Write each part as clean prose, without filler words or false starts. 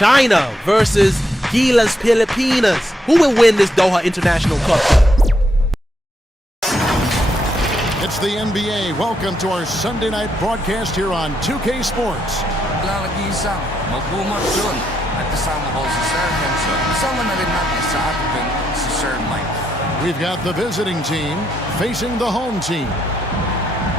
China versus GILAS Pilipinas. Who will win this Doha International Cup? It's the NBA. Welcome to our Sunday night broadcast here on 2K Sports. Lalagi-isang magbumat dun at kasama ko si Sir Henson. Kasama na rin natin sa atin si Sir Mike. We've got the visiting team facing the home team.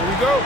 Here we go.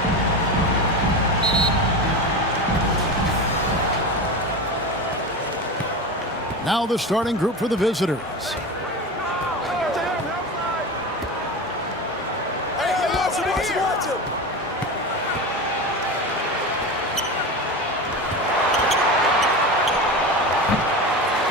Now the starting group for the visitors.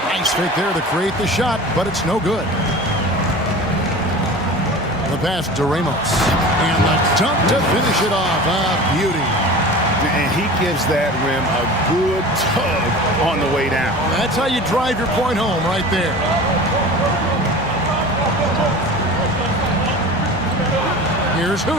Nice fake there to create the shot, but it's no good. The pass to Ramos. And the dunk to finish it off. Beauty. And he gives that rim a good tug on the way down. That's how you drive your point home right there. Here's who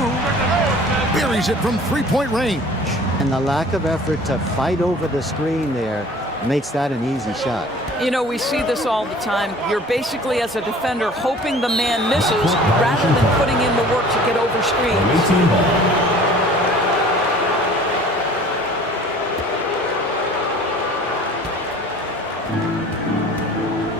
buries it from three-point range. And the lack of effort to fight over the screen there makes that an easy shot. You know, we see this all the time. You're basically, as a defender, hoping the man misses rather than putting in the work to get over screens.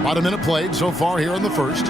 About a minute played so far here in the first.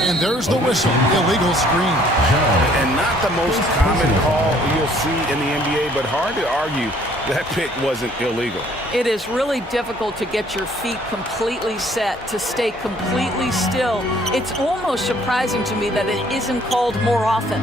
And there's the whistle. Illegal screen. And not the most common call you'll see in the NBA, but hard to argue that pick wasn't illegal. It is really difficult to get your feet completely set, to stay completely still. It's almost surprising to me that it isn't called more often.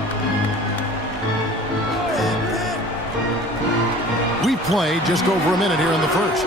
We played just over a minute here in the first.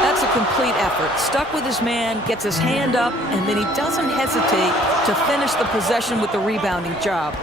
That's a complete effort. Stuck with his man, gets his hand up, and then he doesn't hesitate to finish the possession with the rebounding job.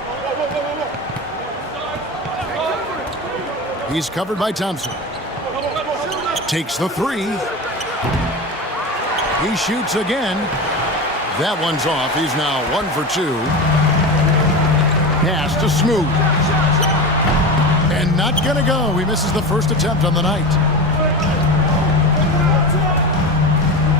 He's covered by Thompson. Takes the three. He shoots again. That one's off. He's now 1 for 2. Pass to Smooth. And not gonna go. He misses the first attempt on the night.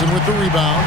With the rebound.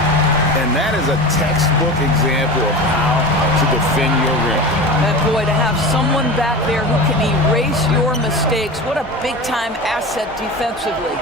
And that is a textbook example of how to defend your rim. And boy, to have someone back there who can erase your mistakes, what a big-time asset defensively.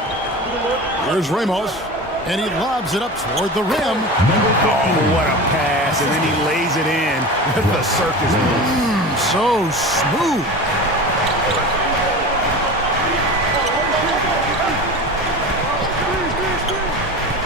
Here's Ramos, and he lobs it up toward the rim. Oh, what a pass, and then he lays it in. The circus move. So smooth.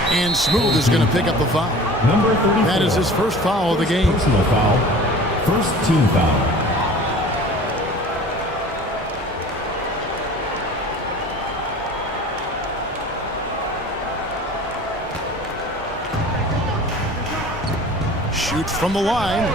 And Smooth is going to pick up the foul. Number 34. That is his first foul of the game. Personal foul. First team foul. Shoots from the line.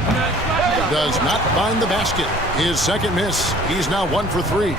Does not find the basket. His second miss. He's now 1 for 3.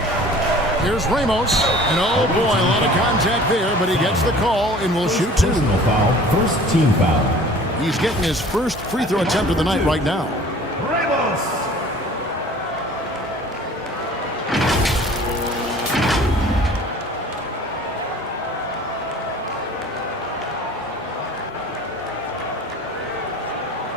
Here's Ramos, and oh boy, a lot of contact there, but he gets the call and will shoot 2. Personal foul, first team foul. He's getting his first free throw attempt of the night right now. Ramos.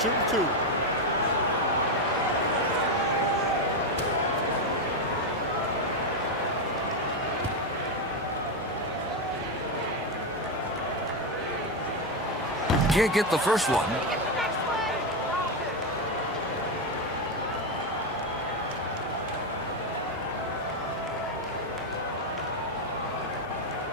Shooting 2. Can't get the first one.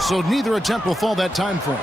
So neither attempt will fall that time frame.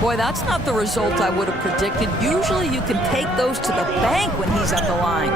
Boy, that's not the result I would have predicted. Usually you can take those to the bank when he's at the line.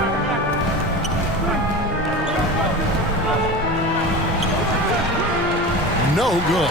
No good.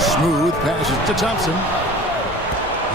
Smooth passes to Thompson.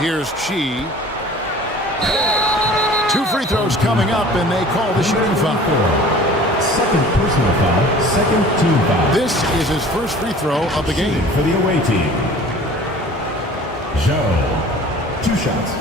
Here's Chi. 2 free throws coming up, and they call the shooting foul. Second personal foul, second team foul. This is his first free throw of the game. For the away team. Joe, 2 shots.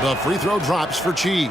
The free throw drops for Chi.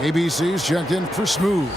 ABC's checked in for Smooth.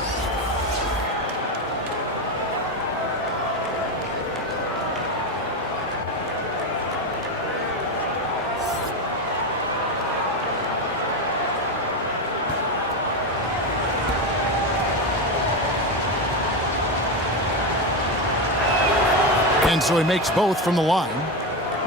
And so he makes both from the line.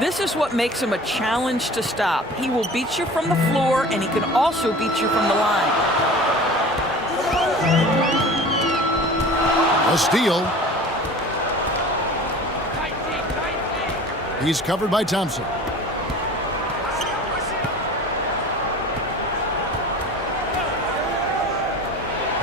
This is what makes him a challenge to stop. He will beat you from the floor, and he can also beat you from the line. A steal. He's covered by Thompson.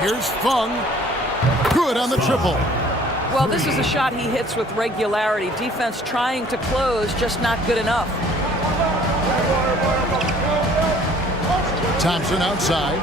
Here's Fung. Good on the triple. Well, this is a shot he hits with regularity. Defense trying to close, just not good enough. Thompson outside.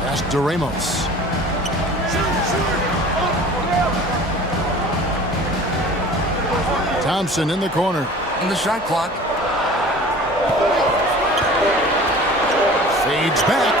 Pass to Ramos. Thompson in the corner. On the shot clock. Fades back.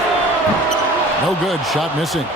No good. Shot missing.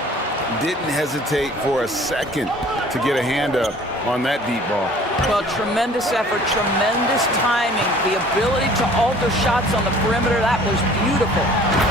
Didn't hesitate for a second to get a hand up on that deep ball. Well, tremendous effort, tremendous timing. The ability to alter shots on the perimeter, that was beautiful.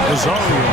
Rosario.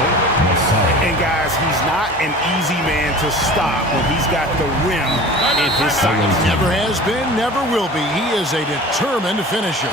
And guys, he's not an easy man to stop when he's got the rim in his sights. Never has been, never will be. He is a determined finisher.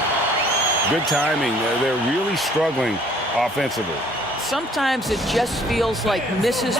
Good timing. They're really struggling offensively. Sometimes it just feels like misses.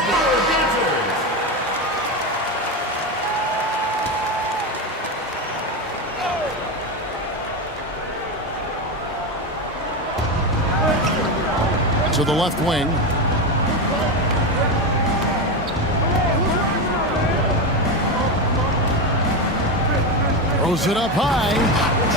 To the left wing. Throws it up high.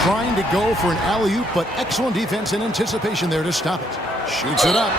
Trying to go for an alley-oop, but excellent defense and anticipation there to stop it. Shoots it up.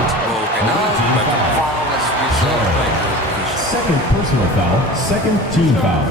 Broken up, but the flawless result by the Second personal foul, second team foul.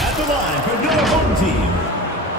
At the line for the home team,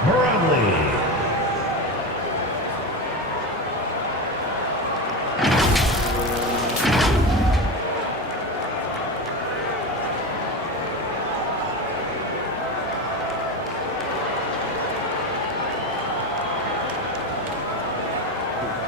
Bradley.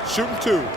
Shooting 2.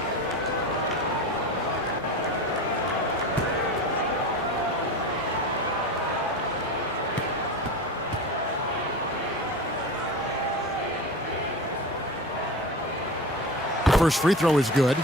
First free throw is good.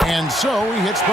And so he hits both.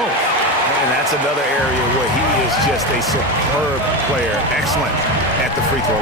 And that's another area where he is just a superb player. Excellent at the free throw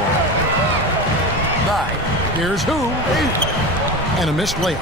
line. Here's who. And a missed layup.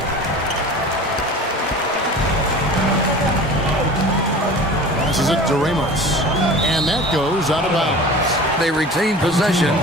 Passes it to Ramos. And that goes out of bounds. They retain possession.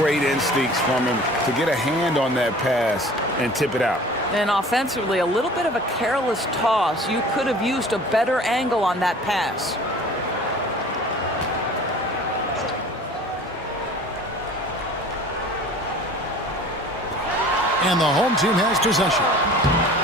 Great instincts from him to get a hand on that pass and tip it out. And offensively, a little bit of a careless toss. You could have used a better angle on that pass. And the home team has possession.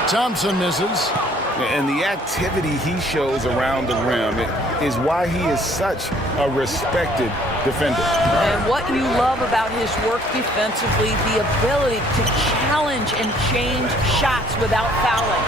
Thompson misses. And the activity he shows around the rim is why he is such a respected defender. And what you love about his work defensively, the ability to challenge and change shots without fouling.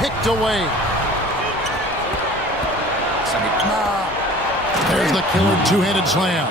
Picked away. Sa gitna. There's the killer two-handed slam.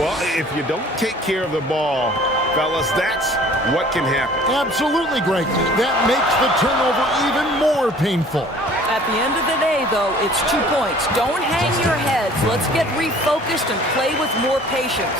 Well, if you don't take care of the ball, fellas, that's what can happen. Absolutely, Greg. That makes the turnover even more painful. At the end of the day, though, it's 2 points. Don't hang your heads. Let's get refocused and play with more patience.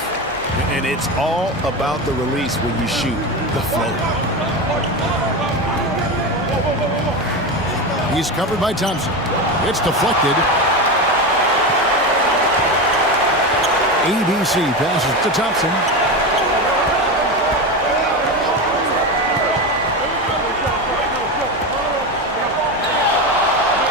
And it's all about the release when you shoot the float. He's covered by Thompson. It's deflected. ABC passes to Thompson.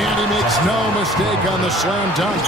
And he makes no mistake on the slam dunk.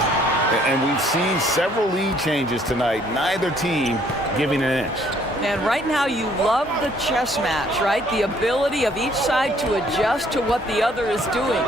And we've seen several lead changes tonight, neither team giving an inch. And right now you love the chess match, right? The ability of each side to adjust to what the other is doing.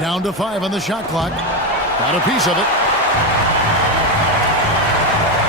Down to 5 on the shot clock. Got a piece of it.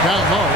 Down low.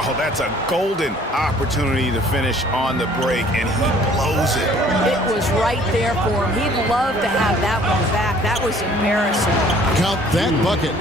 Oh, that's a golden opportunity to finish on the break, and he blows it. It was right there for him. He'd love to have that one back. That was embarrassing. Count that bucket.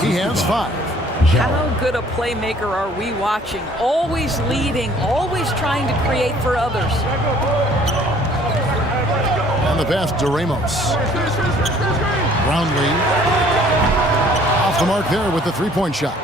He has 5. How good a playmaker are we watching? Always leading, always trying to create for others. And the pass to Ramos. Brownlee off the mark there with the three-point shot.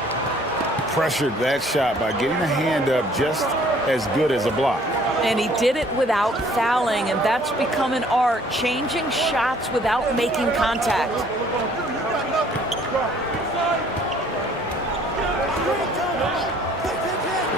Pressured that shot by getting a hand up just as good as a block. And he did it without fouling, and that's become an art, changing shots without making contact.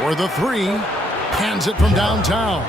For the 3, hands it from downtown.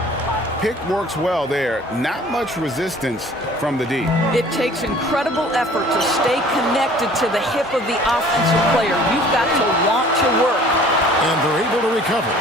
Pick works well there. Not much resistance from the D. It takes incredible effort to stay connected to the hip of the offensive player. You've got to want to work. And they're able to recover.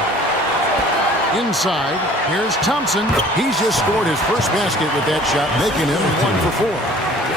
Inside, here's Thompson. He's just scored his first basket with that shot, making him 1 for 4.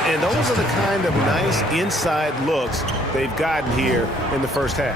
And those are the kind of nice inside looks they've gotten here in the first half.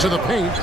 To the paint.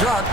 Shot.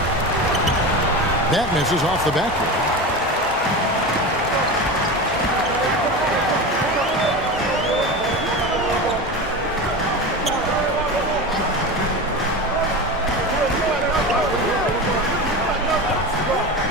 That misses off the backboard.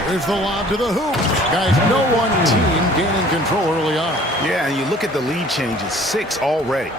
There's the lob to the hoop. Guys, no one team gaining control early on. Yeah, and you look at the lead changes, 6 already.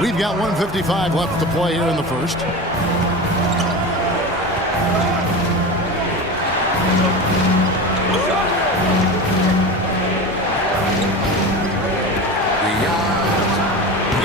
We've got 1:55 left to play here in the first.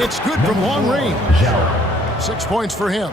It's good from long range. 6 points for him.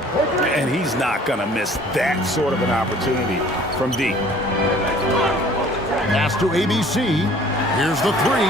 And he's not going to miss that sort of an opportunity from deep. Pass to ABC. Here's the 3.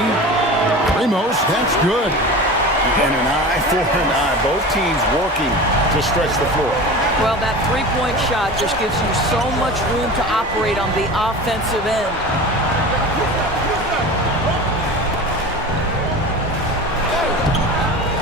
Ramos, that's good. And an eye for an eye. Both teams working to stretch the floor. Well, that three-point shot just gives you so much room to operate on the offensive end.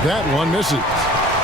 That one misses.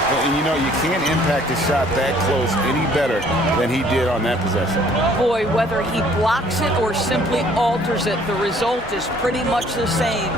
And you know, you can't impact a shot that close any better than he did on that possession. Boy, whether he blocks it or simply alters it, the result is pretty much the same.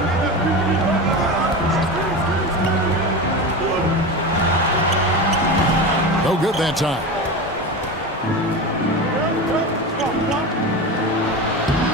No good that time.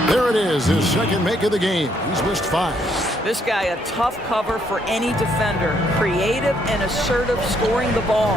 There it is, his second make of the game. He's missed 5. This guy, a tough cover for any defender. Creative and assertive scoring the ball.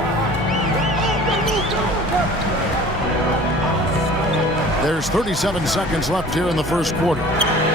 There's 37 seconds left here in the first quarter.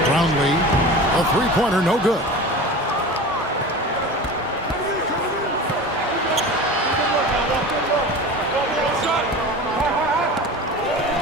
Brownlee, a three-pointer, no good.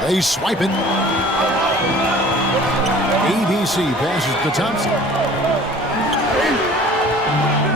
They swipe it. ABC passes to Thompson.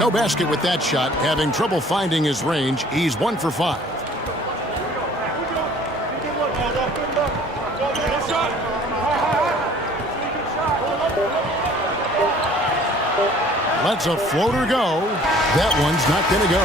No basket with that shot. Having trouble finding his range. He's 1 for 5. Lets a floater go. That one's not going to go.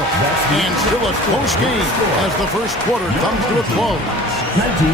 And still a close game as the first quarter comes to a close.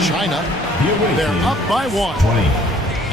China, they're up by 1.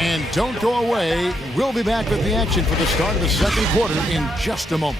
And don't go away. We'll be back with the action for the start of the second quarter in just a moment.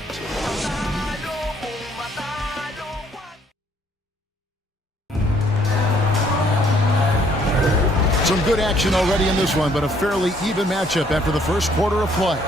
Some good action already in this one, but a fairly even matchup after the first quarter of play.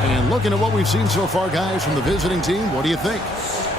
And looking at what we've seen so far, guys, from the visiting team, what do you think?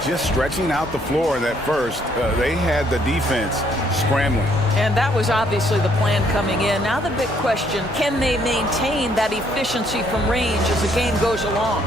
Just stretching out the floor in that first. They had the defense scrambling. And that was obviously the plan coming in. Now the big question, can they maintain that efficiency from range as the game goes along?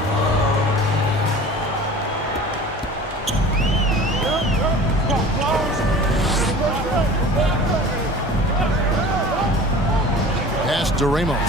Pass to Ramos.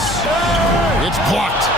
It's blocked.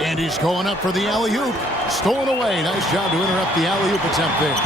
And he's going up for the alley-oop. Stolen away. Nice job to interrupt the alley-oop attempt there.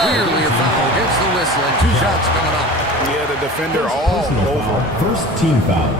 Clearly a foul. Gets the whistle and 2 shots coming up. Yeah, the defender all over. First team foul.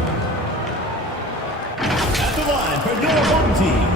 At the line for your home team,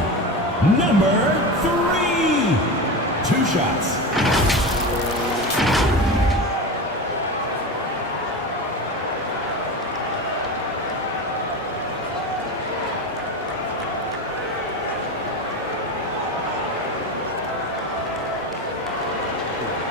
number 3. 2 shots.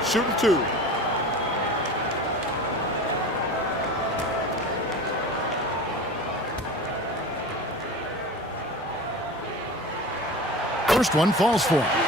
Shooting 2. First one falls for him.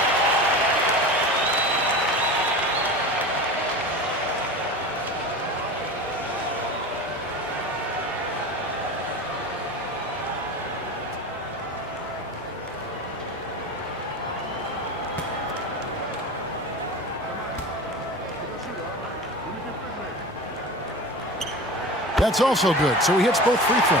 That's also good, so he hits both free throws.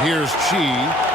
Here's Chi.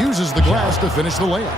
Uses the glass to finish the layup.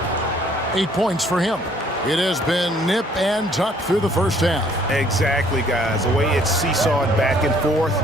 8 points for him. It has been nip and tuck through the first half. Exactly, guys. The way it's seesawed back and forth,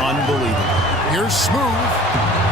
unbelievable. Here's Smooth.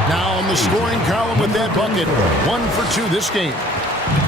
Now in the scoring column with that bucket. 1 for 2 this game.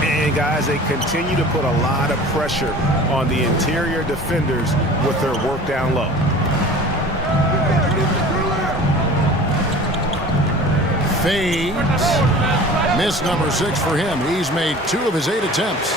And, guys, they continue to put a lot of pressure on the interior defenders with their work down low. Fades. Miss number 6 for him. He's made 2 of his 8 attempts.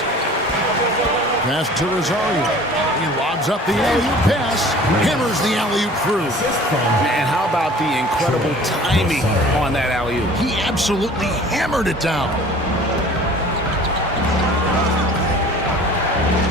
Pass to Rosario. He lobs up the alley-oop pass. Hammers the alley-oop through. And how about the incredible timing on that alley-oop? He absolutely hammered it down.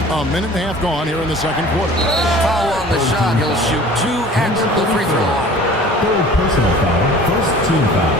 A minute and a half gone here in the second quarter. Foul on the shot. He'll shoot 2 at the free throw line. Third personal foul. First team foul.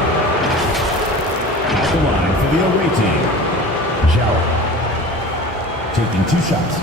At the line for the away team, Jala. Taking 2 shots.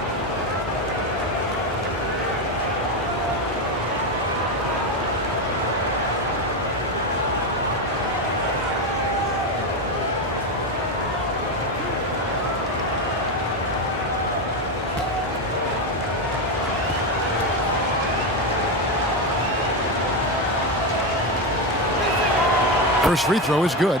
First free throw is good.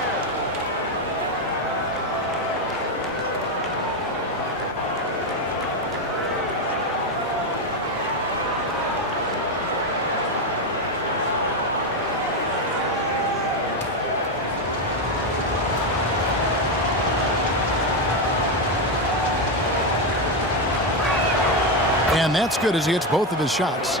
And that's good as he hits both of his shots.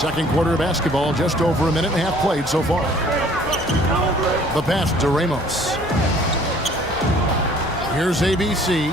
Second quarter of basketball, just over a minute and a half played so far. The pass to Ramos. Here's ABC.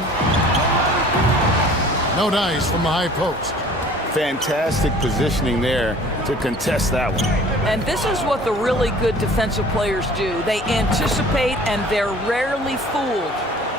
No dice from the high post. Fantastic positioning there to contest that one. And this is what the really good defensive players do. They anticipate and they're rarely fooled.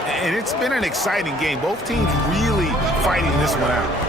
And it's been an exciting game. Both teams really fighting this one out.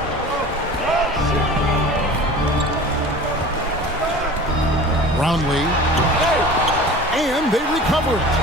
Brownlee. And they recover it.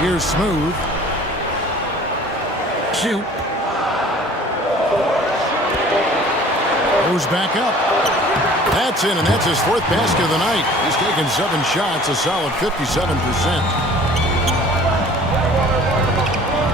Here's Smooth. Shoot. Goes back up. That's in, and that's his fourth basket of the night. He's taken 7 shots, a solid 57%.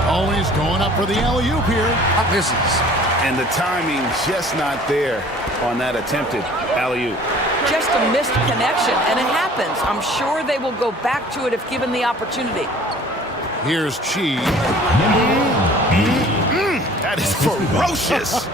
Always going up for the alley-oop here. And the timing just not there on that attempted alley-oop. Just a missed connection, and it happens. I'm sure they will go back to it if given the opportunity. Here's Chi. That is ferocious.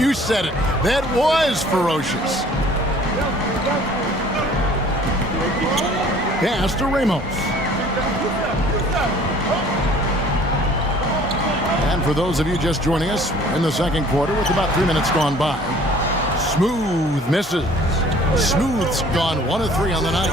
You said it. That was ferocious. Pass to Ramos. And for those of you just joining us, in the second quarter with about 3 minutes gone by, Smooth misses. Smooth's gone 1 of 3 on the night.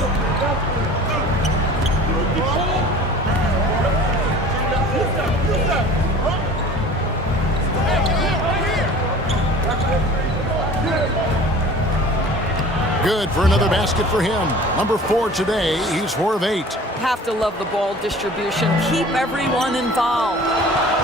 Good for another basket for him. Number 4 today. He's 4 of 8. Have to love the ball distribution. Keep everyone involved.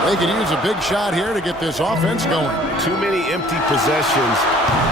They could use a big shot here to get this offense going. Too many empty possessions.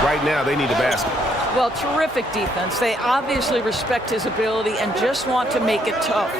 Right now, they need a basket. Well, terrific defense. They obviously respect his ability and just want to make it tough.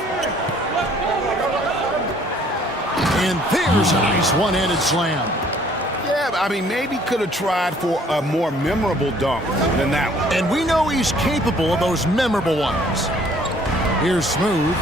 And there's a nice one-handed slam. Yeah, I mean, maybe could have tried for a more memorable dunk than that one. And we know he's capable of those memorable ones. Here's Smooth.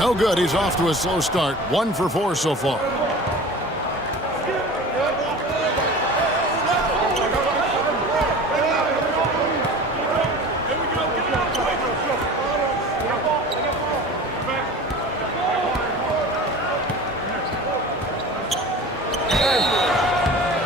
No good. He's off to a slow start. 1 for 4 so far.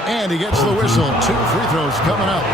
And he gets the whistle. 2 free throws coming up.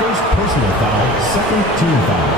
First personal foul, second team foul.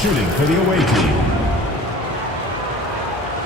Shooting for the away team.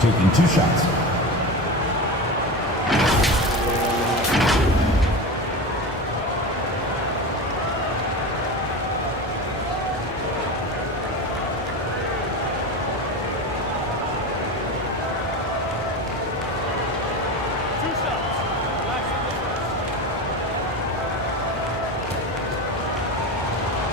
Taking 2 shots.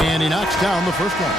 And he knocks down the first one.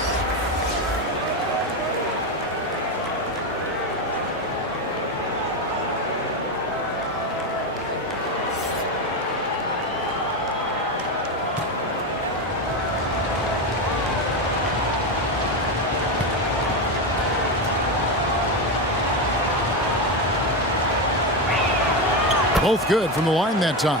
Both good from the line that time.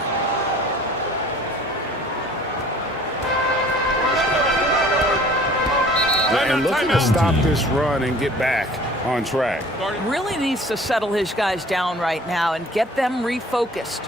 And looking to stop this run and get back on track. Really needs to settle his guys down right now and get them refocused.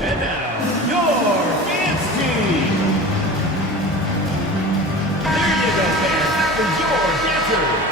And now, your dance team. There you go, fans. That was your dancers.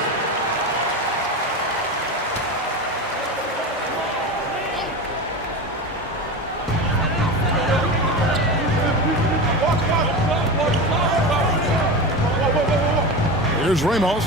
Here's Ramos.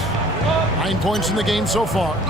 9 points in the game so far. To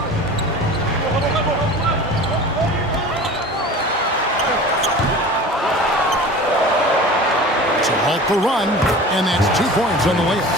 halt the run, and that's 2 points on the layup.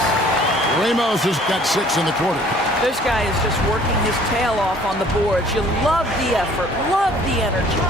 Ramos has got 6 in the quarter. This guy is just working his tail off on the boards. You love the effort, love the energy.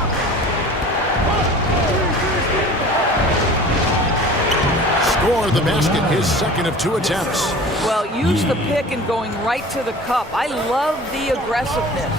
Score the basket, his second of 2 attempts. Well, use the pick and going right to the cup. I love the aggressiveness.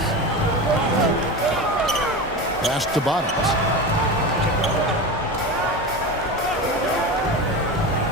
Pass to Bottoms.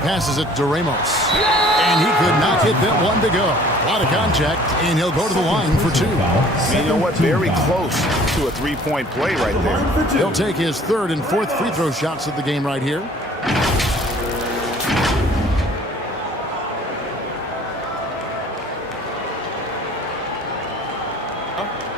Passes it to Ramos. And he could not hit that one to go. A lot of contact, and he'll go to the line for 2. And you know what? Very close to a three-point play right there. He'll take his 3rd and 4th free throw shots of the game right here.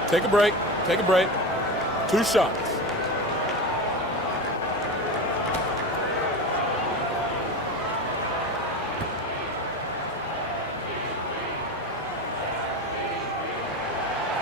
Take a break. Take a break. 2 shots.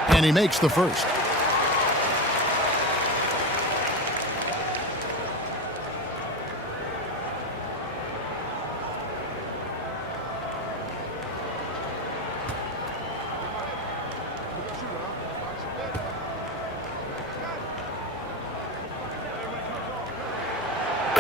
And he makes the first.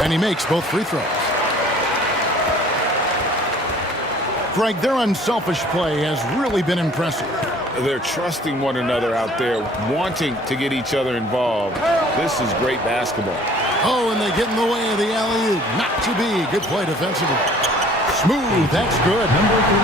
And he makes both free throws. Greg, their unselfish play has really been impressive. They're trusting one another out there, wanting to get each other involved. This is great basketball. Oh, and they get in the way of the alley-oop. Not to be. Good play defensively. Smooth. That's good.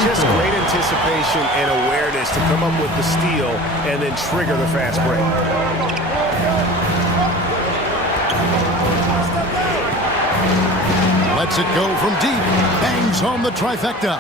Just great anticipation and awareness to come up with the steal and then trigger the fast break. Lets it go from deep. Bangs home the trifecta.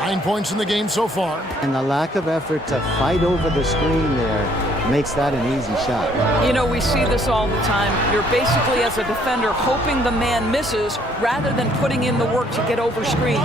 9 points in the game so far. And the lack of effort to fight over the screen there makes that an easy shot. You know, we see this all the time. You're basically, as a defender, hoping the man misses rather than putting in the work to get over screens.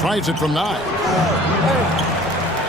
Tries it from 9.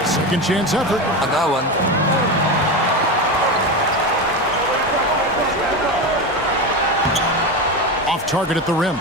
Second chance effort. I got one. Off target at the rim.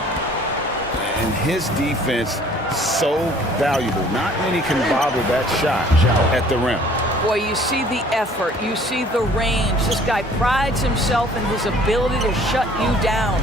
And his defense, so valuable. Not many can bother that shot at the rim. Boy, you see the effort. You see the range. This guy prides himself in his ability to shut you down.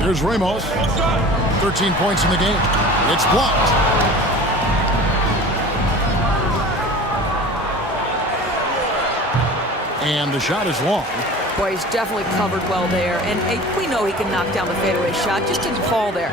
Here's Ramos. 13 points in the game. It's blocked. And the shot is long. Boy, he's definitely covered well there. And we know he can knock down the fadeaway shot. Just didn't fall there.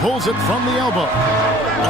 Pulls it from the elbow.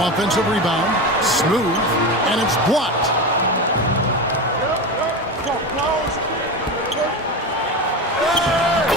Offensive rebound. Smooth. And it's blocked.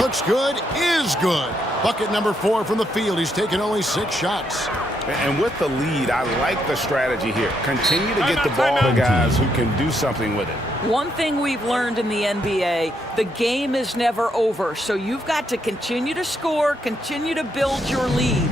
Looks good. Is good. Bucket number 4 from the field. He's taken only 6 shots. And with the lead, I like the strategy here. Continue to get the ball to guys who can do something with it. One thing we've learned in the NBA, the game is never over. So you've got to continue to score, continue to build your lead.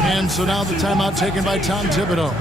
And so now the timeout taken by Tom Thibodeau.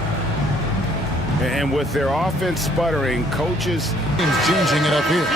And with their offense sputtering, coaches is changing it up here.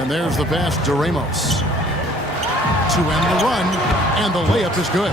And there's the pass to Ramos. To end the run, and the layup is good.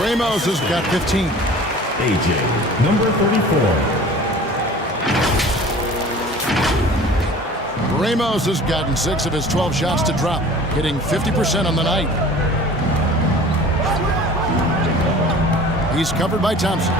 Ramos has got 15. AJ, number 34. Ramos has gotten 6 of his 12 shots to drop, hitting 50% on the night. He's covered by Thompson.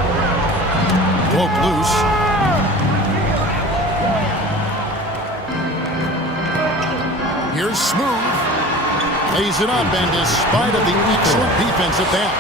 Woke loose. Here's Smooth. Lays it up, and despite of the excellent defense at that,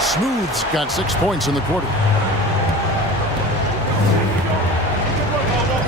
Smooth's got 6 points in the quarter.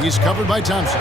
He's covered by Thompson.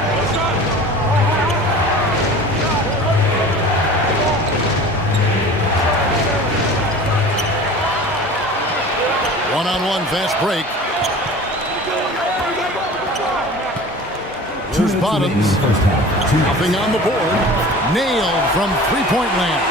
One-on-one fast break. Here's Bottoms. Nothing on the board. Nailed from three-point land.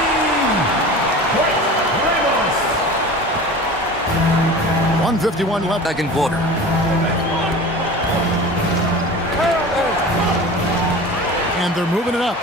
1:51 left. Second quarter. And they're moving it up.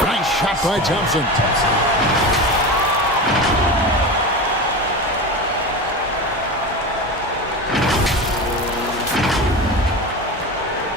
Nice shot by Thompson.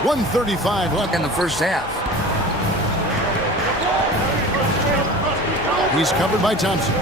.135 left in the first half. He's covered by Thompson.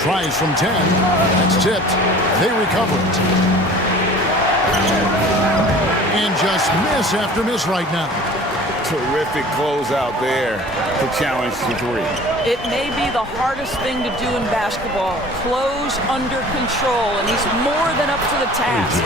Tries from 10. That's tipped. They recover it. And just miss after miss right now. Terrific closeout there to challenge the three. It may be the hardest thing to do in basketball. Close under control, and he's more than up to the task.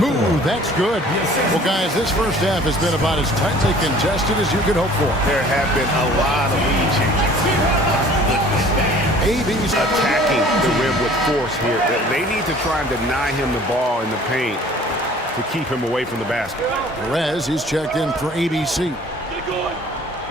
Smooth, that's good. Well, guys, this first half has been about as tightly contested as you could hope for. There have been a lot of lead changes. AB's attacking the rim with force here. They need to try and deny him the ball in the paint to keep him away from the basket. Perez, he's checked in for ABC.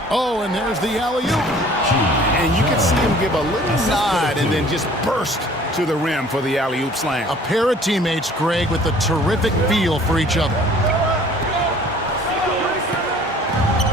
Oh, and there's the alley-oop. And you can see him give a little nod and then just burst to the rim for the alley-oop slam. A pair of teammates, Greg, with a terrific feel for each other.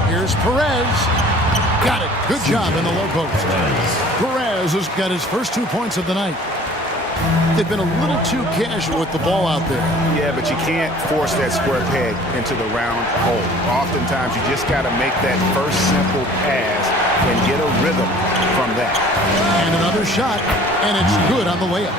Here's Perez. Got it. Good job in the low post. Perez has got his first 2 points of the night. They've been a little too casual with the ball out there. Yeah, but you can't force that square peg into the round hole. Oftentimes, you just got to make that first simple pass and get a rhythm from that. And another shot, and it's good on the layup.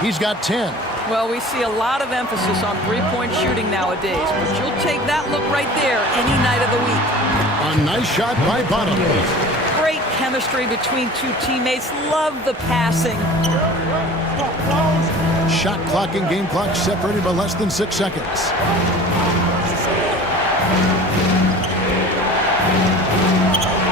He's got 10. Well, we see a lot of emphasis on three-point shooting nowadays, but you'll take that look right there any night of the week. A nice shot by Bottom. Great chemistry between two teammates. Love the passing. Shot clock and game clock separated by less than 6 seconds.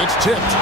It's tipped.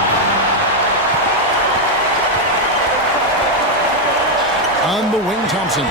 On the wing, Thompson.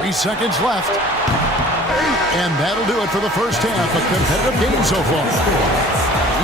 Three seconds left. And that'll do it for the first half. A competitive game so far.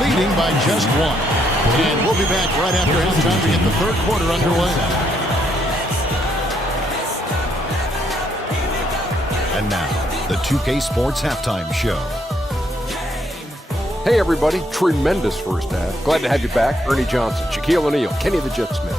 Leading by just one. And we'll be back right after halftime to get the third quarter underway. And now, the 2K Sports Halftime Show. Hey everybody, tremendous first half. Glad to have you back. Ernie Johnson, Shaquille O'Neal, Kenny the Jet Smith.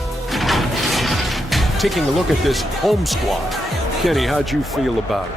Taking a look at this home squad. Kenny, how'd you feel about it?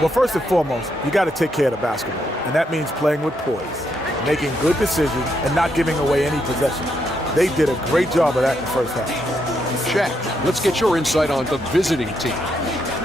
Well, first and foremost, you got to take care of the basketball, and that means playing with poise, making good decisions, and not giving away any possession. They did a great job of that in the first half. Shaq, let's get your insight on the visiting team.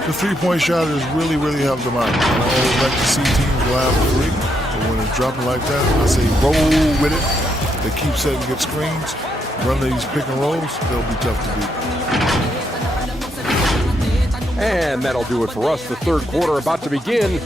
The three-point shot has really, really helped them out. And I always like to see teams go after three, but when it's dropping like that, I say roll with it. They keep setting good screens, run these pick and rolls, they'll be tough to beat. And that'll do it for us. The third quarter about to begin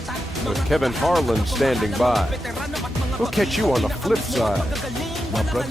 with Kevin Harlan standing by. We'll catch you on the flip side. My brother.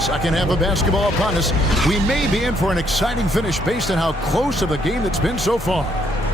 Second half of basketball upon us. We may be in for an exciting finish based on how close of a game it's been so far.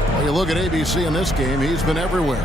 Well, you look at ABC in this game, he's been everywhere.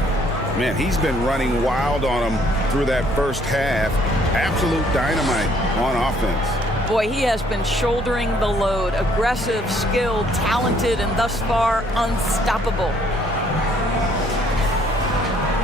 Man, he's been running wild on them through that first half. Absolute dynamite on offense. Boy, he has been shouldering the load. Aggressive, skilled, talented, and thus far unstoppable.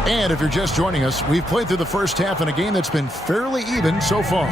And if you're just joining us, we've played through the first half in a game that's been fairly even so far.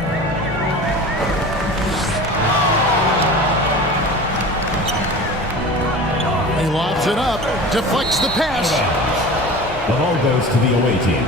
He lobs it up, deflects the pass. The ball goes to the away team.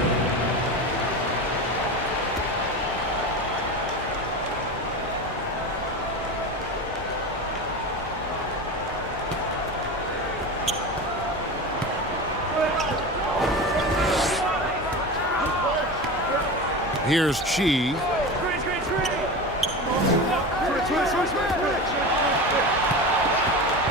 Here's Chi.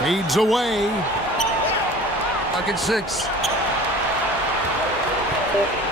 Fades away. Pocket 6.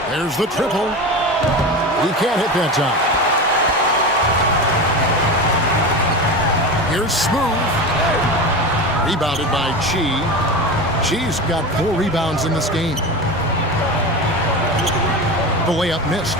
There's the triple. He can't hit that time. Here's Smooth. Rebounded by Chi. Chi's got 4 rebounds in this game. The layup missed.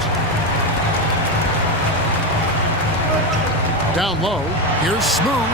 Down low. Here's Smooth.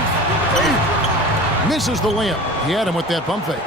Misses the layup. He had him with that pump fake.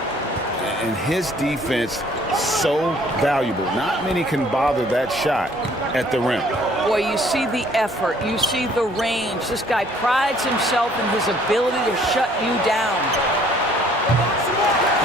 And his defense so valuable. Not many can bother that shot at the rim. Boy, you see the effort. You see the range. This guy prides himself in his ability to shut you down.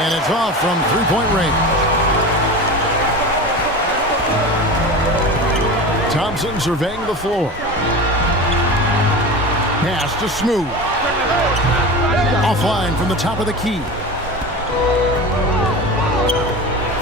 And it's off from 3-point range. Thompson surveying the floor. Pass to Smooth. Offline from the top of the key.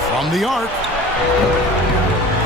From the arc.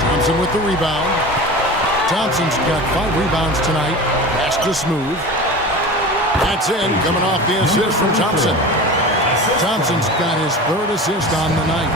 Thompson with the rebound. Thompson's got 5 rebounds tonight. Pass to Smooth. That's in, coming off the assist from Thompson. Thompson's got his 3rd assist on the night.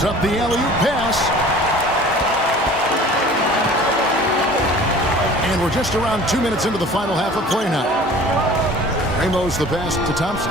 Up the alley-oop pass. And we're just around 2 minutes into the final half of play now. Ramos the pass to Thompson.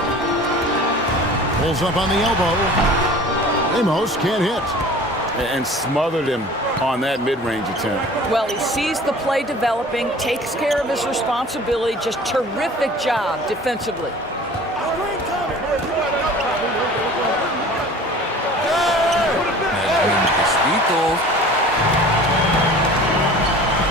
Pulls up on the elbow. Ramos can't hit. And smothered him on that mid-range attempt. Well, he sees the play developing, takes care of his responsibility. Just terrific job defensively.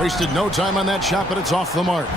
Wasted no time on that shot, but it's off the mark.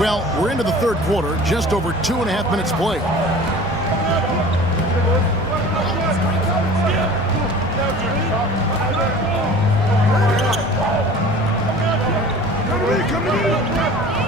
Well, we're into the 3rd quarter, just over 2.5 minutes played.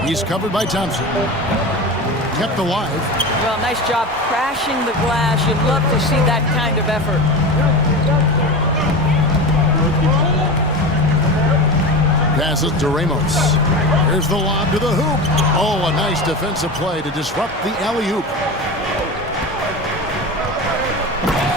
He's covered by Thompson. Kept alive. Well, nice job crashing the glass. You'd love to see that kind of effort. Passes to Ramos. Here's the lob to the hoop. Oh, a nice defensive play to disrupt the alley-oop.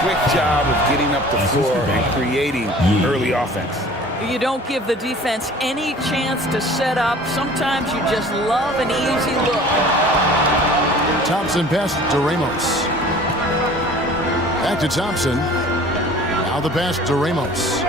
Quick job of getting up the floor and creating early offense. You don't give the defense any chance to set up. Sometimes you just love an easy look. Thompson passes to Ramos. Back to Thompson. Now the pass to Ramos.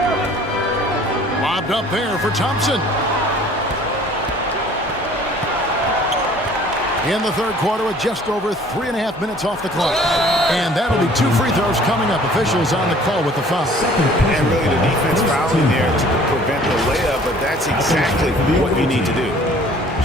Lobbed up there for Thompson. In the 3rd quarter with just over 3.5 minutes off the clock. And that'll be 2 free throws coming up. Officials on the call with the foul. And really the defense fouling there to prevent the layup, but that's exactly what you need to do.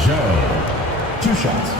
Joe, 2 shots.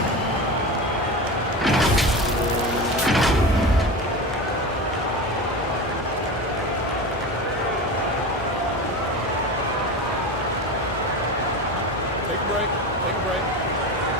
Take a break.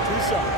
2 shots.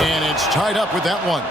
And it's tied up with that one.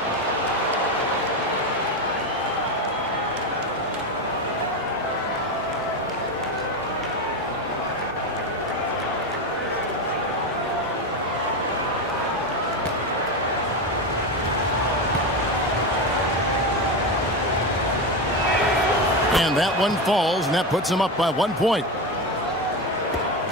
And that one falls, and that puts him up by 1 point.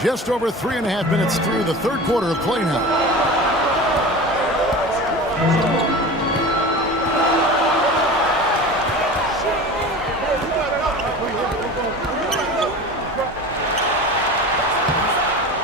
Just over 3.5 minutes through the 3rd quarter of play now.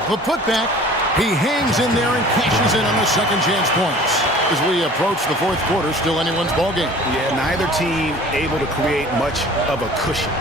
The putback, he hangs in there and cashes in on the second chance points. As we approach the 4th quarter, still anyone's ballgame. Yeah, neither team able to create much of a cushion.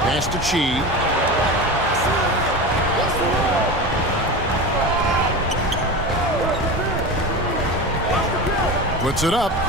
Pass to Chi. Puts it up. Time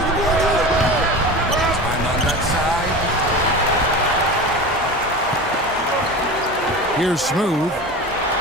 on that side. Here's Smooth.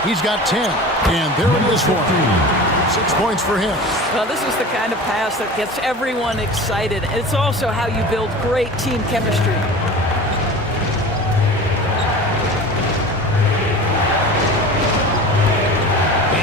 He's got 10, and there it is for him. 6 points for him. Well, this is the kind of pass that gets everyone excited. It's also how you build great team chemistry.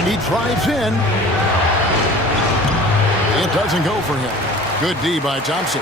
And he drives in. It doesn't go for him. Good D by Thompson.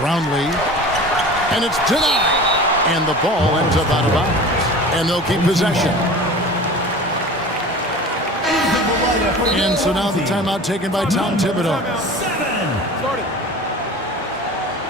Brownlee. And it's denied. And the ball ends up out of bounds. And they'll keep possession. And so now the timeout taken by Tom Thibodeau.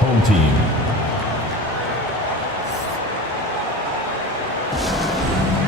Home team.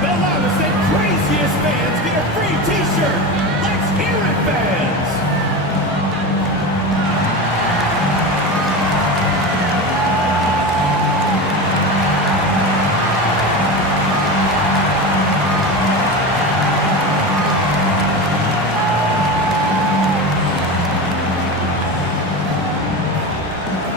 The loudest and craziest fans get a free t-shirt. Let's hear it, fans.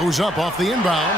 Goes up off the inbound,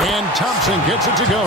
and Thompson gets it to go.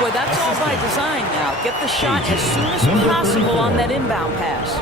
Boy, that's all by design now. Get the shot as soon as possible on that inbound pass.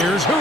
Here's who.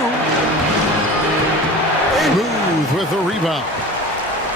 Smooth with the rebound.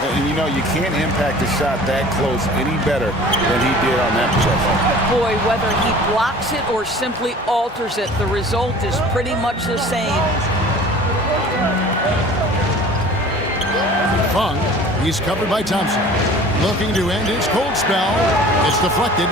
And you know, you can't impact the shot that close any better than he did on that possession. Boy, whether he blocks it or simply alters it, the result is pretty much the same. Fung, he's covered by Thompson. Looking to end his cold spell. It's deflected.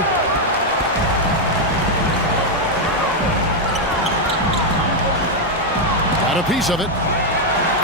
Got a piece of it.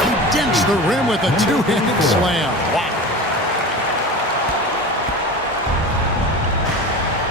He dents the rim with a two-handed slam. Wow.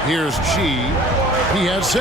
Here's Chi. He has 6.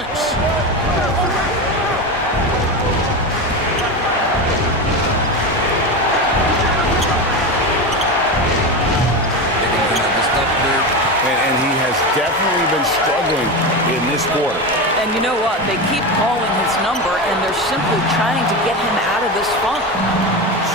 And he has definitely been struggling in this quarter. And you know what? They keep calling his number, and they're simply trying to get him out of this funk.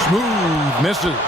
Smooth misses.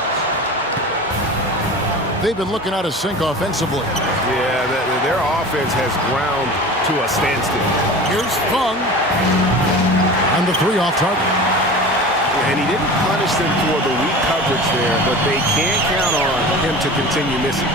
They've been looking out of sync offensively. Yeah, their offense has ground to a standstill. Here's Fung. And the 3 off target. And he didn't punish them for the weak coverage there, but they can't count on him to continue missing.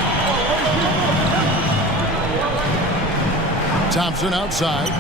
Thompson outside.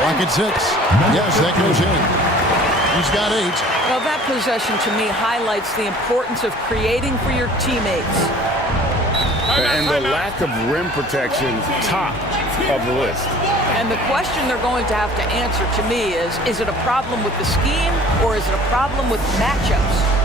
Rocket 6. Yes, that goes in. He's got 8. Well, that possession to me highlights the importance of creating for your teammates. And the lack of rim protection, top of the list. And the question they're going to have to answer to me is it a problem with the scheme or is it a problem with matchups?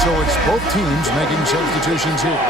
So it's both teams making substitutions here.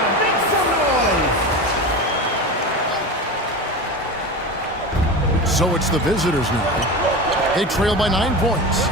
So it's the visitors now. They trail by 9 points.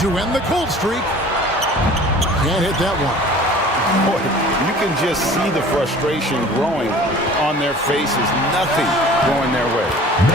To end the cold streak. Can't hit that one. Boy, you can just see the frustration growing on their faces. Nothing going their way.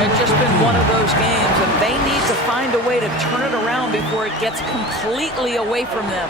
It's just been one of those games, and they need to find a way to turn it around before it gets completely away from them.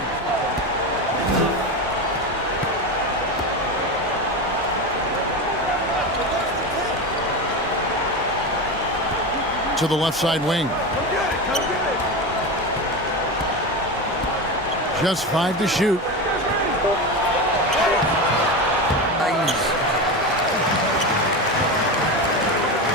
To the left side wing. Just 5 to shoot.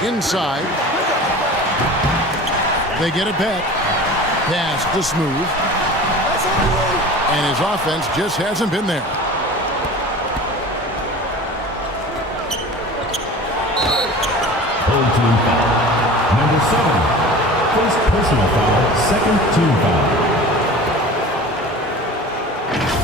Inside. They get it back. Pass to Smooth. And his offense just hasn't been there. Home team foul. Number 7. First personal foul. Second team foul.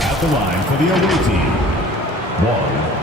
At At the line for the away team, 1.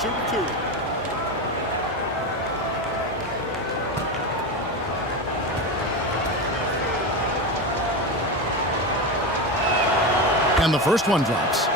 Shooting 2. And the first one drops.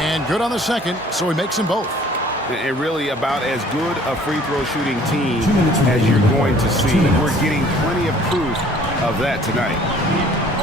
And good on the second, so he makes them both. And really about as good a free throw shooting team as you're going to see. We're getting plenty of proof of that tonight.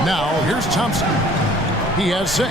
Now here's Thompson. He has 6.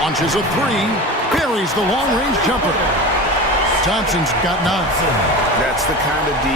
Launches a 3, buries the long-range jumper. Thompson's got 9. That's the kind of D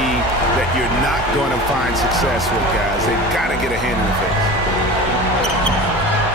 that you're not going to find success with, guys. They've got to get a hand in the face.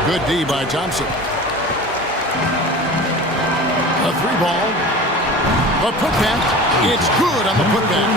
Good D by Thompson. A 3 ball. A putback. It's good on the putback.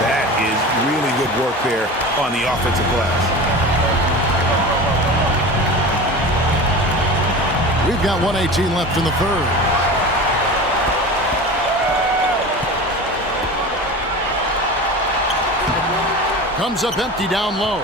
That is really good work there on the offensive glass. We've got 1:18 left in the third. Comes up empty down low.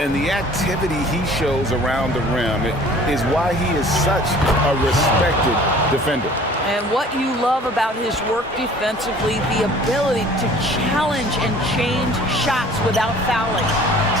And the activity he shows around the rim is why he is such a respected defender. And what you love about his work defensively, the ability to challenge and change shots without fouling.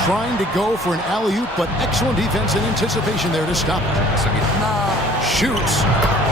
Trying to go for an alley-oop, but excellent defense and anticipation there to stop it. Shoots.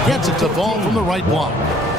Gets it to fall from the right block.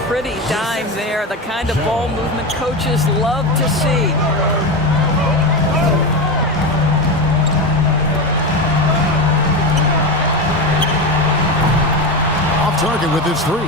Pretty dime there, the kind of ball movement coaches love to see. Off target with his 3.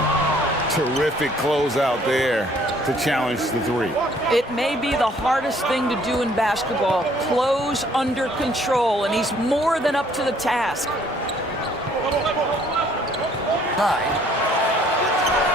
Terrific closeout there to challenge the 3. It may be the hardest thing to do in basketball, close under control, and he's more than up to the task. 9.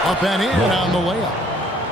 Up and in on the layup.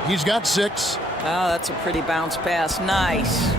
He's got 6. Oh, that's a pretty bounce pass. Nice.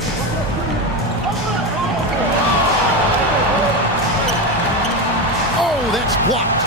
Oh, that's blocked.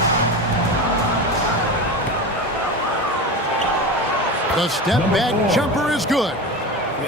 The step back jumper is good.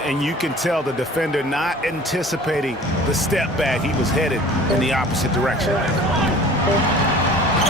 And you can tell the defender not anticipating the step back. He was headed in the opposite direction.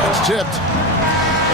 It's tipped.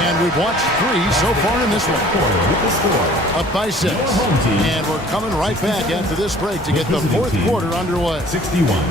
And we've watched 3 so far in this one. Up by 6. And we're coming right back after this break to get the fourth quarter underway. 61.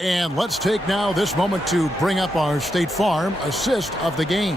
And let's take now this moment to bring up our State Farm assist of the game.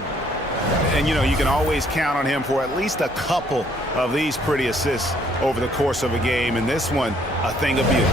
And, you know, you can always count on him for at least a couple of these pretty assists over the course of a game. And this one, a thing of beauty.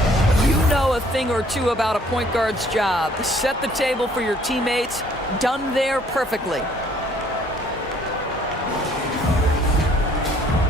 You know a thing or two about a point guard's job. Set the table for your teammates. Done there perfectly.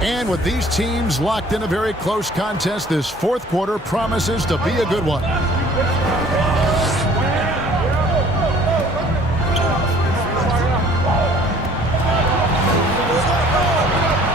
And with these teams locked in a very close contest, this fourth quarter promises to be a good one.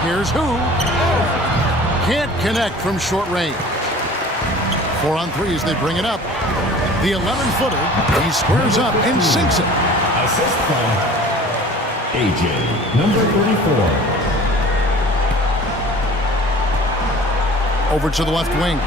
Here's who can't connect from short range. 4 on 3 as they bring it up. The 11-footer, he squares up and sinks it. Assist from AJ, number 34. Over to the left wing.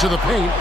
To the paint.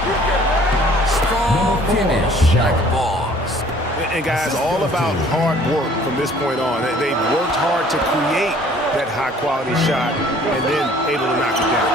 Strong finish like a boss. And guys, all about hard work from this point on. They've worked hard to create that high-quality shot and then able to knock it down.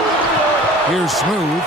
Here's Smooth.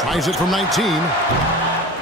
Tries it from 19.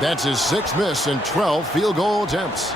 That's his 6th miss and 12 field goal attempts.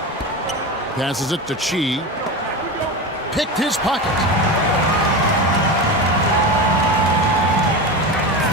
Passes it to Chi. Picked his pocket.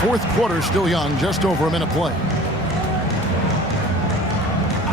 Fourth quarter still young, just over a minute play.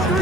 And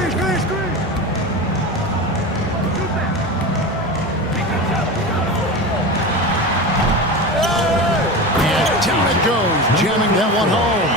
down it goes, jamming that one home.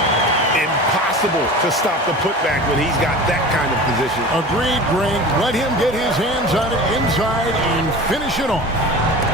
Impossible to stop the putback when he's got that kind of position. Agreed, Brink. Let him get his hands on it inside and finish it off.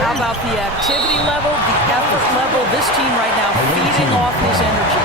How about the activity level, the effort level? This team right now feeding off his energy.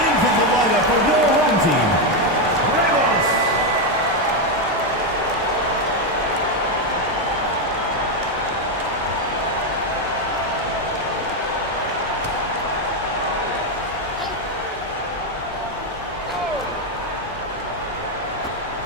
In from the lineup for your home team, Ramos.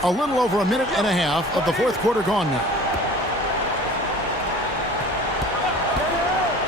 A little over a minute and a half of the fourth quarter gone now.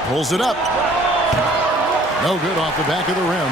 Pulls it up. No good off the back of the rim.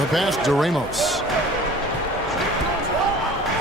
The pass to Ramos.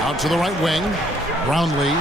Out to the right wing. Brownlee.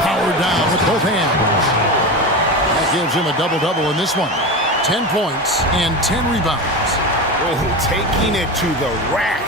Powered down with both hands. That gives him a double-double in this one. 10 points and 10 rebounds. Oh, taking it to the rack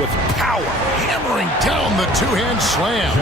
with power. Hammering down the two-hand slam.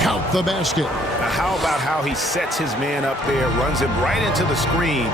Count the basket. Now, how about how he sets his man up there, runs him right into the screen,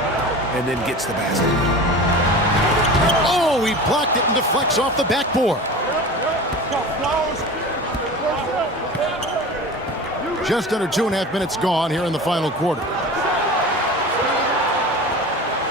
and then gets the basket. Oh, he blocked it and deflects off the backboard. Just under 2.5 minutes gone here in the final quarter.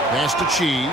Pass to Chi.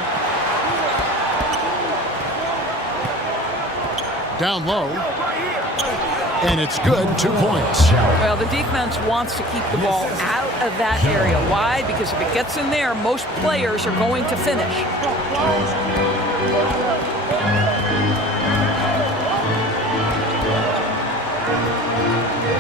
Down low. And it's good. 2 points. Well, the defense wants to keep the ball out of that area. Why? Because if it gets in there, most players are going to finish.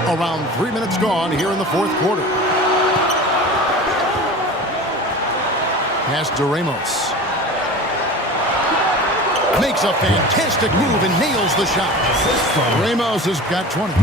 Around 3 minutes gone here in the fourth quarter. Pass to Ramos. Makes a fantastic move and nails the shot. Ramos has got 20.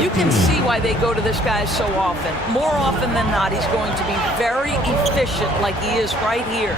You can see why they go to this guy so often. More often than not, he's going to be very efficient like he is right here.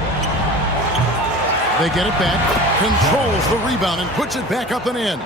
They get it back, controls the rebound, and puts it back up and in.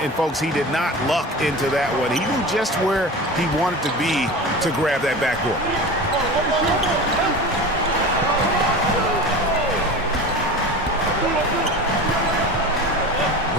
And folks, he did not luck into that one. He knew just where he wanted to be to grab that backboard.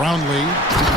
Brownlee,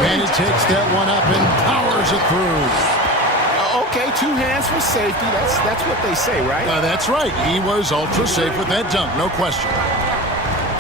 and he takes that one up and powers it through. Okay, 2 hands for safety. That's what they say, right? That's right. He was ultra safe with that dunk, no question.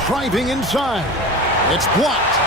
Driving inside. It's blocked.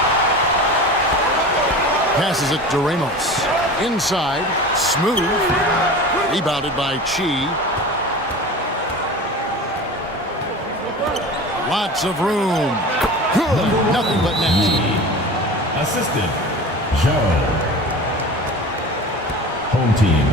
Passes it to Ramos. Inside, smooth. Rebounded by Chi. Lots of room. Good. Nothing but net. Assistant, Joe. Home team.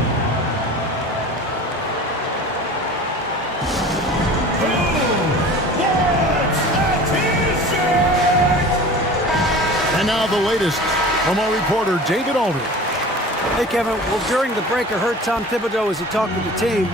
And now the latest from our reporter, David Alder. Hey, Kevin. Well, during the break, I heard Tom Thibodeau as he talked to the team.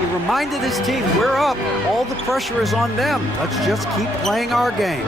He reminded his team, we're up. All the pressure is on them. Let's just keep playing our game.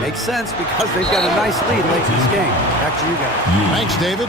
Makes sense because they've got a nice lead late in this game. Back to you guys. Thanks, David.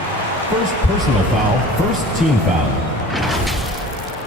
First personal foul, first team foul.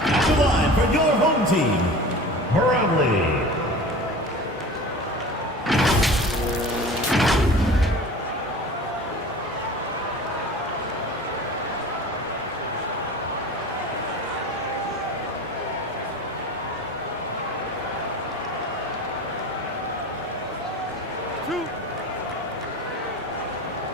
At the line for your home team, Brgy.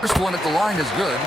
First one at the line is good.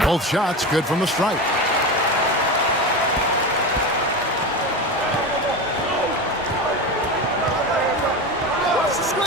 Both shots good from the stripe.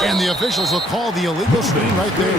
And the officials will call the illegal screen right there.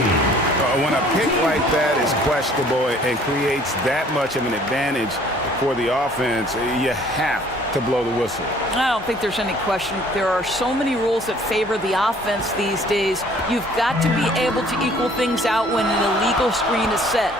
When a pick like that is questionable and creates that much of an advantage for the offense, you have to blow the whistle. I don't think there's any question. There are so many rules that favor the offense these days. You've got to be able to equal things out when an illegal screen is set.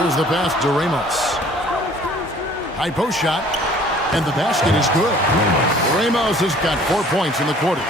There's the pass to Ramos. High post shot, and the basket is good. Ramos has got 4 points in the quarter.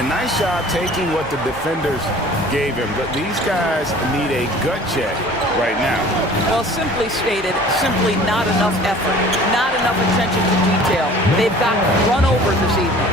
A nice job taking what the defenders gave him, but these guys need a gut check right now. Well, simply stated, simply not enough effort, not enough attention to detail. They've got run over this evening.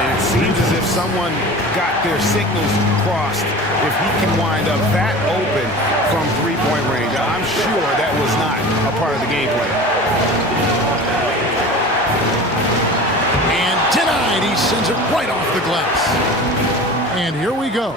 And it seems as if someone got their signals crossed. If he can wind up that open from three-point range, I'm sure that was not a part of the game plan. And denied, he sends it right off the glass. And here we go.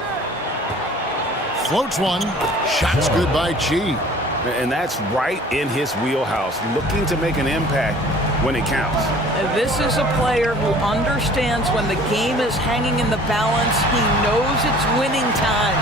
Floats one, shot's good by Chi. And that's right in his wheelhouse, looking to make an impact when it counts. This is a player who understands when the game is hanging in the balance. He knows it's winning time.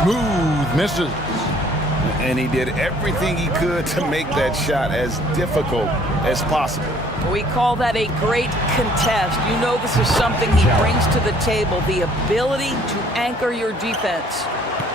Smooth misses. And he did everything he could to make that shot as difficult as possible. We call that a great contest. You know this is something he brings to the table, the ability to anchor your defense.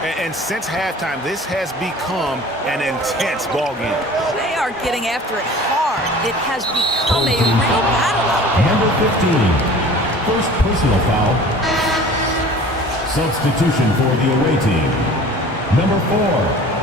And since halftime, this has become an intense ball game. They are getting after it hard. It has become a real battle out there. Number 15, first personal foul. Substitution for the away team. Number 4.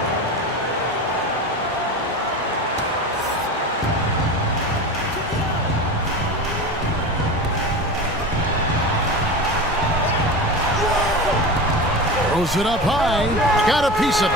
Throws it up high. Got a piece of it.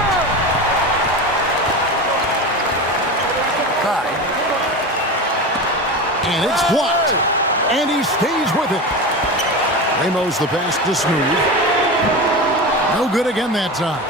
And it's blocked. And he stays with it. Ramos the pass to Smooth. No good again that time.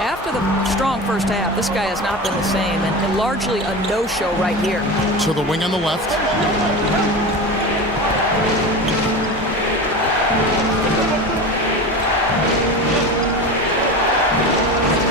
After the strong first half, this guy has not been the same, and largely a no-show right here. To the wing on the left.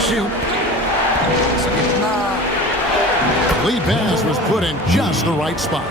Shoot. Lead pass was put in just the right spot.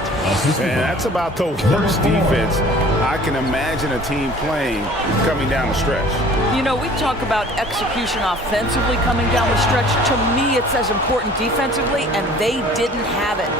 And that's about the worst defense I can imagine a team playing coming down the stretch. You know, we talk about execution offensively coming down the stretch. To me, it's as important defensively, and they didn't have it.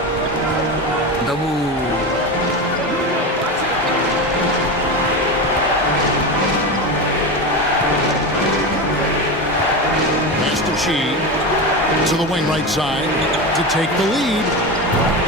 To the wing right side to take the lead.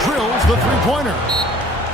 Drills the three-pointer.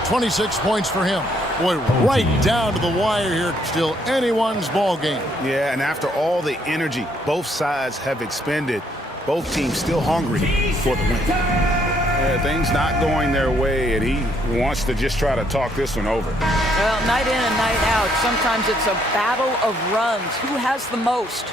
26 points for him. Boy, right down to the wire here. Still anyone's ball game. Yeah, and after all the energy both sides have expended, both teams still hungry for the win. Yeah, things not going their way, and he wants to just try to talk this one over. Well, night in and night out, sometimes it's a battle of runs. Who has the most?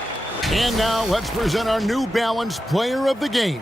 And now let's present our New Balance Player of the Game.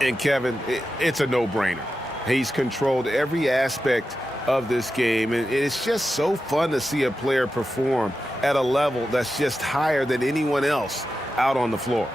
And Kevin, it's a no-brainer. He's controlled every aspect of this game, and it's just so fun to see a player perform at a level that's just higher than anyone else out on the floor.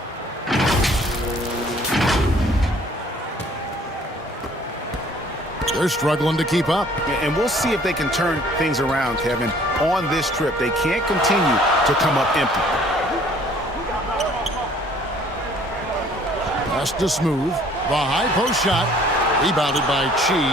They're struggling to keep up. And we'll see if they can turn things around, Kevin. On this trip, they can't continue to come up empty. Pass to Smooth. The high post shot. Rebounded by Chi.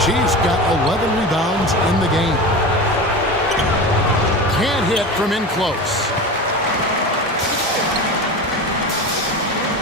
Chi's got 11 rebounds in the game. Can't hit from in close.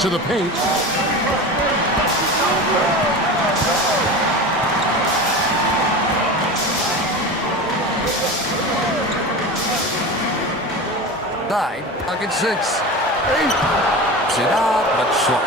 To the paint. Pocket 6. Sit up, but short.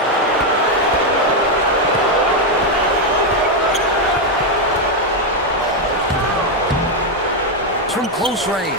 From close range.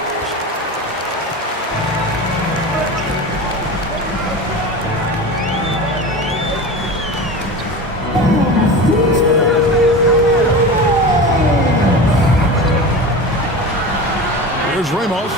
Here's Ramos.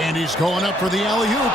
And he's going up for the alley-oop.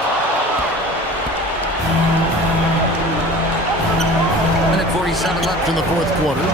Minute 47 left in the fourth quarter.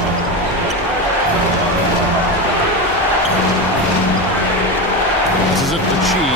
This is it to Chi.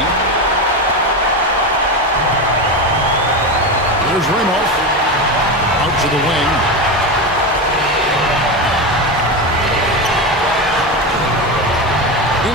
Here's Ramos. Out to the wing.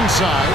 Inside.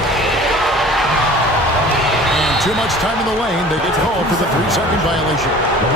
And too much time in the lane. They get called for the 3-second violation.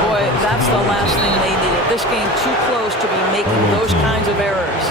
Boy, that's the last thing they needed. This game too close to be making those kinds of errors.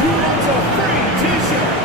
Who wants a free t-shirt?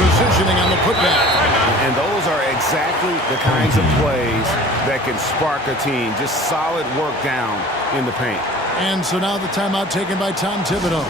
Positioning on the putback. And those are exactly the kinds of plays that can spark a team. Just solid work down in the paint. And so now the timeout taken by Tom Thibodeau.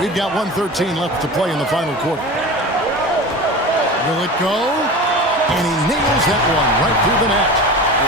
We've got 1:13 left to play in the final quarter. Will it go? And he nails that one right through the net.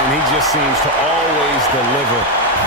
And he just seems to always deliver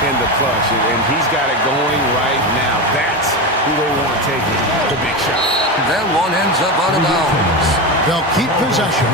in the clutch. And he's got it going right now. That's who they want taking the big shot. Then one ends up out of bounds. They'll keep possession.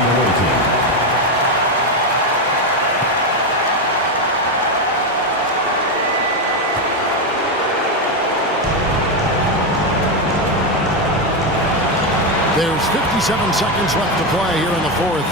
There's 57 seconds left to play here in the fourth.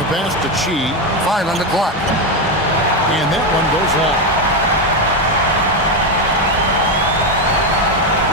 The pass to Chi. 5 on the clock. And that one goes long.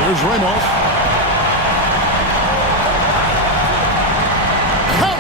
Here's Ramos. Count!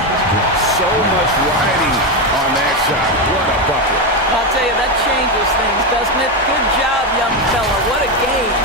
So much riding on that shot. What a bucket. I'll tell you, that changes things, doesn't it? Good job, young fella. What a game.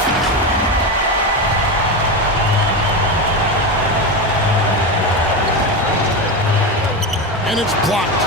And it's blocked.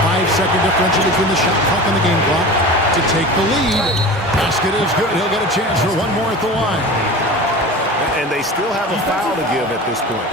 5-second differential between the shot clock and the game clock to take the lead. Basket is good. He'll get a chance for one more at the line. And they still have a foul to give at this point.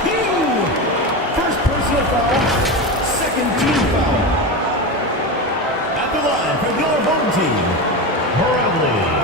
First personal foul, second team foul. At the line for your home team, Bradley.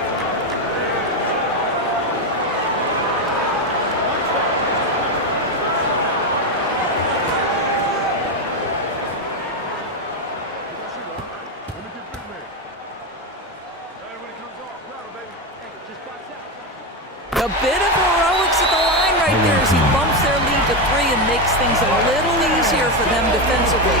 A bit of heroics at the line right there as he bumps their lead to 3 and makes things a little easier for them defensively.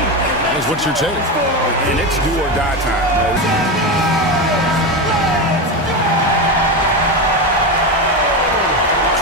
What's your take? And it's do or die time.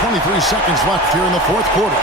23 seconds left here in the fourth quarter.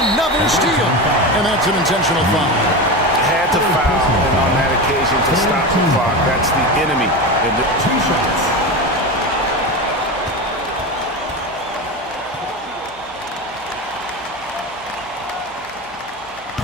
Another steal. And that's an intentional foul. Had to foul, and on that occasion to stop the clock. That's the enemy in the 2 shots.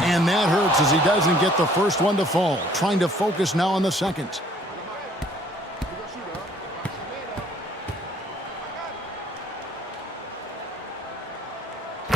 And that hurts as he doesn't get the first one to fall. Trying to focus now on the second.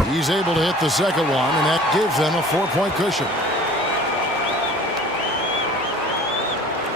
He's able to hit the second one, and that gives them a 4-point cushion.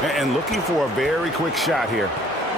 And looking for a very quick shot here.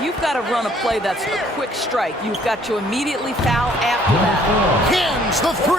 You've got to run a play that's a quick strike. You've got to immediately foul after that. Hands the 3.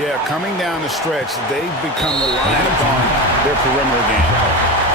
Yeah, coming down the stretch, they've become reliant upon their perimeter game.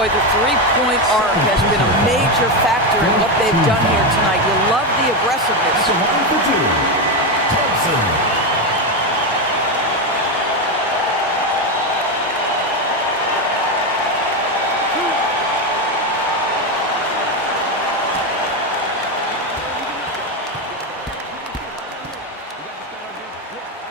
Boy, the three-point arc has been a major factor in what they've done here tonight. You love the aggressiveness. Thompson.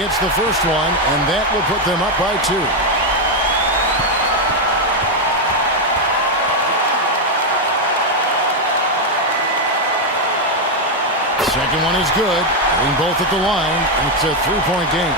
hits the first one, and that will put them up by 2. Second one is good. Hitting both at the line, and it's a 3-point game.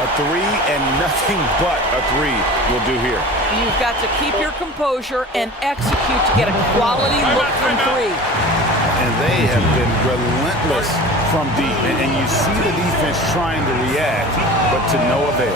A 3 and nothing but a 3 will do here. You've got to keep your composure and execute to get a quality look from 3. And they have been relentless from deep. And you see the defense trying to react, but to no avail.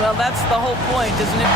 Well, that's the whole point, isn't it?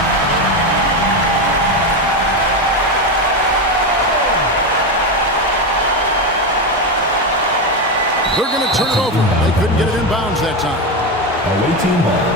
They're going to turn it over. They couldn't get it in bounds that time. Away team ball.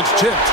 It's tipped.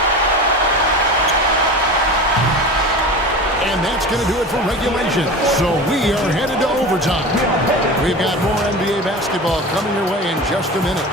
And that's going to do it for regulation. So we are headed to overtime. We've got more NBA basketball coming your way in just a minute.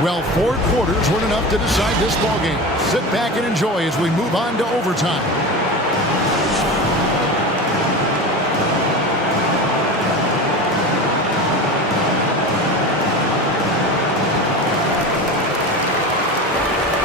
Well, 4 quarters weren't enough to decide this ballgame. Sit back and enjoy as we move on to overtime.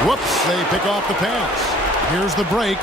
Whoops, they pick off the pass. Here's the break.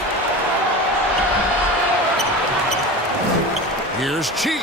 Here's Chi.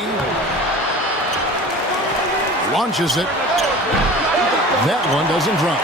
Launches it. That one doesn't drop.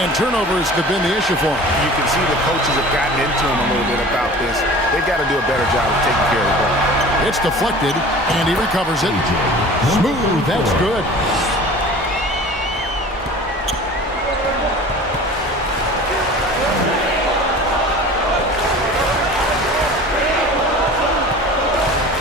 And turnovers have been the issue for him. You can see the coaches have gotten into him a little bit about this. They've got to do a better job of taking care of the ball. It's deflected, and he recovers it. Smooth, that's good.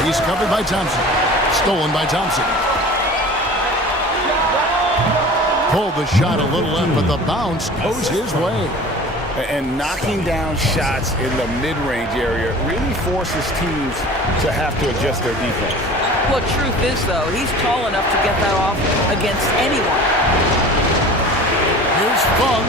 He's covered by Thompson. Stolen by Thompson. Pulled the shot a little left, but the bounce goes his way. And knocking down shots in the mid-range area really forces teams to have to adjust their defense. Well, truth is, though, he's tall enough to get that off against anyone. Here's Fung.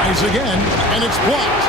Tries again, and it's blocked.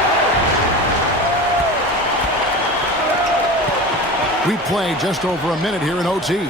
We play just over a minute here in OT.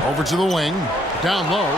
Over to the wing, down low.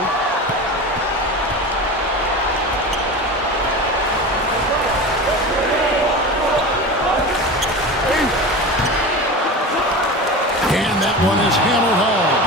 And that one is hammered home.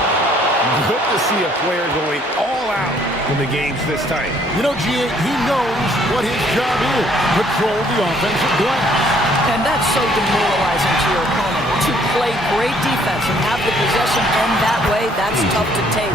Good to see a player going all out when the game's this tight. You know, G, he knows what his job is. Control the offensive glass. And that's so demoralizing to your opponent. To play great defense and have the possession end that way, that's tough to take.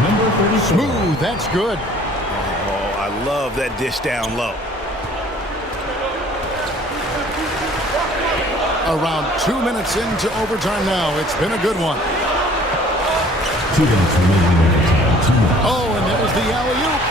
Smooth, that's good. Oh, I love that dish down low. Around 2 minutes into overtime now. It's been a good one. 2 minutes remaining in overtime. Oh, and that was the alley-oop.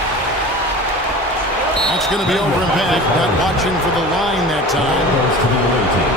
That's going to be over and back. Not watching for the line that time. Goes to the away team.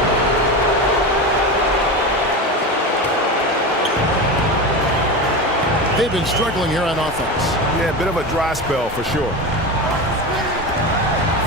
They've been struggling here on offense. Yeah, a bit of a dry spell for sure.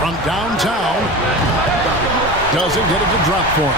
From downtown, doesn't get it to drop for him.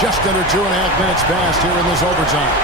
Just under 2.5 minutes passed here in this overtime.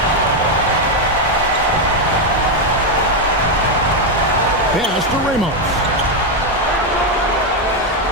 Pass to Ramos.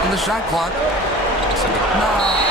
On the shot clock.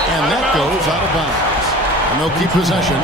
And that goes out of bounds. And they'll keep possession.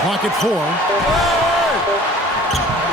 Clock at 4.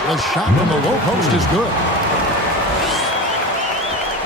The shot from the low post is good.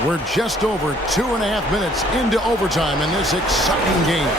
We're just over 2.5 minutes into overtime in this exciting game.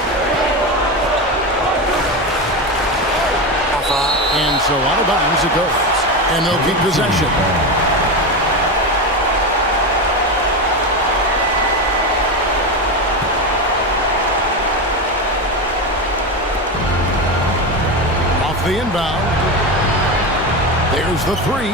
And so out of bounds it goes. And they'll keep possession. the inbound. There's the three.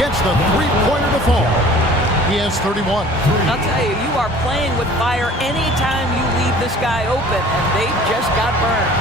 Gets the three-pointer to fall. He has 31. I'll tell you, you are playing with fire anytime you leave this guy open, and they just got burned.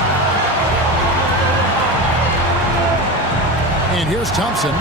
And here's Thompson.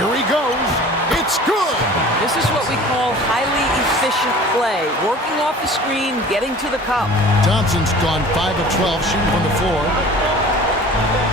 Here he goes. It's good. This is what we call highly efficient play. Working off the screen, getting to the cup. Thompson's gone 5 of 12 shooting from the floor.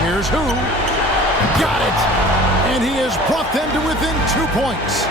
Here's who. Got it. And he has brought them to within 2 points.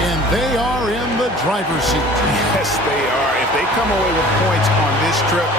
And they are in the driver's seat. Yes, they are. If they come away with points on this trip,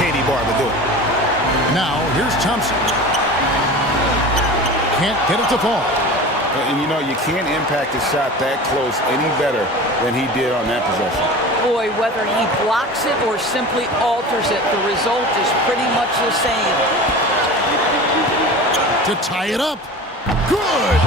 Katie Barr will do it. Now, here's Thompson. Can't get it to fall. And you know, you can't impact a shot that close any better than he did on that possession. Boy, whether he blocks it or simply alters it, the result is pretty much the same. To tie it up. Good.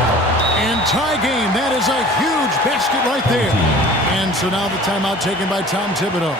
And tie game. That is a huge basket right there. And so now the timeout taken by Tom Thibodeau.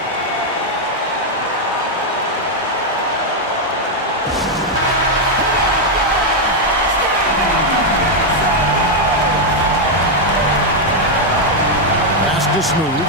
Smooth.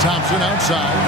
Thompson outside.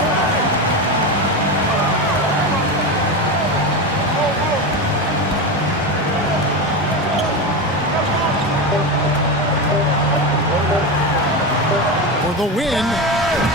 For the win.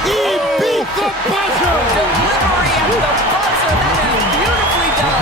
He beat the buzzer. Delivery at the buzzer. That is beautifully done.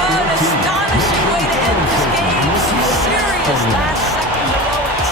An astonishing way to end this game. Some serious last-second heroics.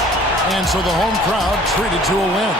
And so the home crowd treated to a win.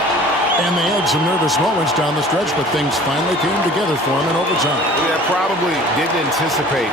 And they had some nervous moments down the stretch, but things finally came together for them in overtime. Yeah, probably didn't anticipate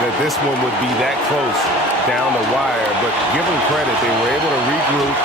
that this one would be that close down the wire, but give them credit. They were able to regroup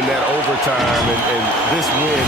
in that overtime, and this win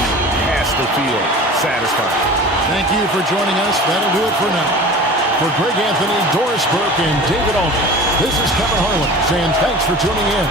has to feel satisfying. Thank you for joining us. That'll do it for now. For Greg Anthony, Doris Burke, and David Alden, this is Kevin Harlan saying thanks for tuning in.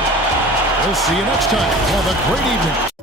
We'll see you next time. Have a great evening.